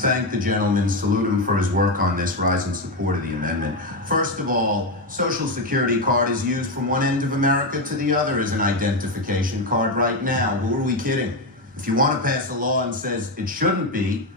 thank the gentleman, salute him for his work on this, rise in support of the amendment. First of all, Social Security card is used from one end of America to the other as an identification card right now. Who are we kidding? If you want to pass a law and says it shouldn't be,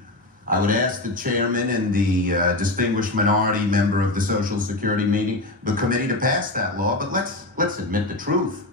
I would ask the chairman and the distinguished minority member of the Social Security the committee to pass that law, but let's admit the truth.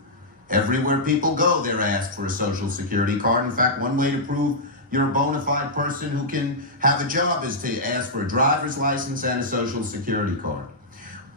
Everywhere people go, they're asked for a Social Security card. In fact, one way to prove you're a bona fide person who can have a job is to ask for a driver's license and a Social Security card.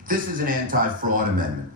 This is an anti-fraud amendment.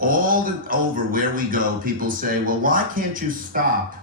Over where we go, people say, well, why can't you stop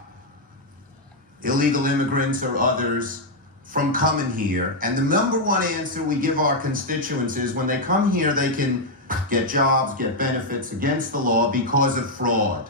illegal immigrants or others from coming here? And the number one answer we give our constituents is when they come here, they can get jobs, get benefits against the law because of fraud.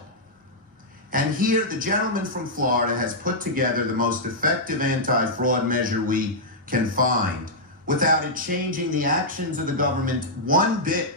And here, the gentleman from Florida has put together the most effective anti-fraud measure we can find without it changing the actions of the government one bit.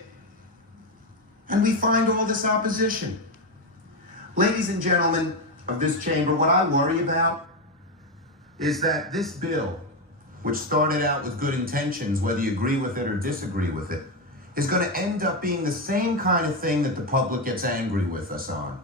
And we find all this opposition. Ladies and gentlemen of this chamber, what I worry about is that this bill, which started out with good intentions, whether you agree with it or disagree with it, is going to end up being the same kind of thing that the public gets angry with us on.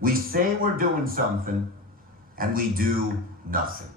We say we're doing something, and we do nothing.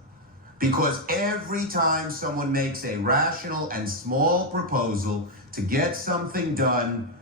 Because every time someone makes a rational and small proposal to get something done,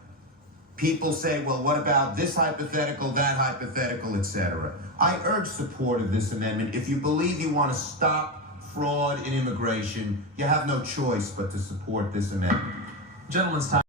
people say, well, what about this hypothetical, that hypothetical, etc. I urge support of this amendment. If you believe you want to stop fraud in immigration, you have no choice but to support this amendment. Gentleman's time.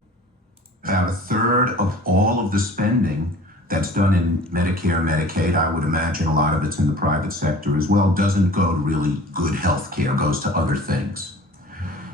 About a third of all of the spending that's done in Medicare, Medicaid, I would imagine a lot of it's in the private sector as well, doesn't go to really good health care, goes to other things.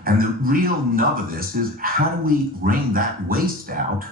And the real nub of this is how do we wring that waste out,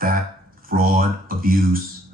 that fraud, abuse,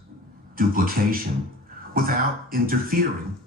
duplication, without interfering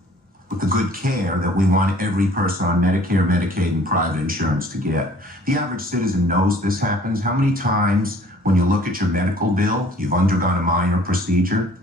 with the good care that we want every person on Medicare, Medicaid, and private insurance to get. The average citizen knows this happens. How many times when you look at your medical bill, you've undergone a minor procedure,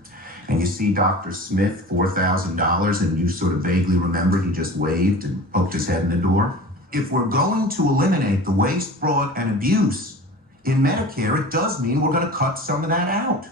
and you see Dr. Smith, $4,000, and you sort of vaguely remember he just waved and poked his head in the door? If we're going to eliminate the waste, fraud, and abuse in Medicare, it does mean we're going to cut some of that out.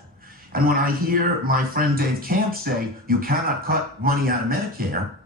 And when I hear my friend Dave Camp say, you cannot cut money out of Medicare,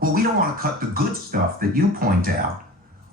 well, we don't want to cut the good stuff that you point out,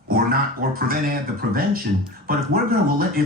or prevent the prevention. But if we're going to,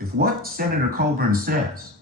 if what Senator Coburn says,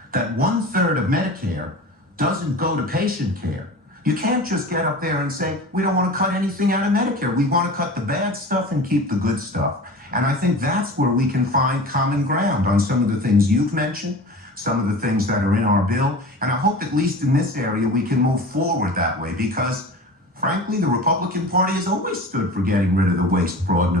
that 1/3 of Medicare doesn't go to patient care, you can't just get up there and say, we don't want to cut anything out of Medicare. We want to cut the bad stuff and keep the good stuff. And I think that's where we can find common ground on some of the things you've mentioned, some of the things that are in our bill. And I hope at least in this area we can move forward that way, because frankly, the Republican Party has always stood for getting rid of the waste, fraud, and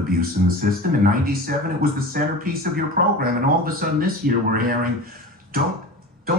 abuse in the system. In '97, it was the centerpiece of your program. And all of a sudden this year we're hearing, don't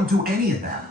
do any of that.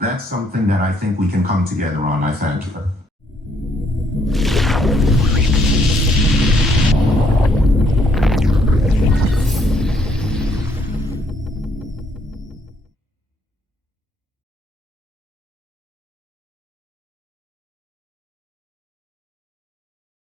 That's something that I think we can come together on. I thank you.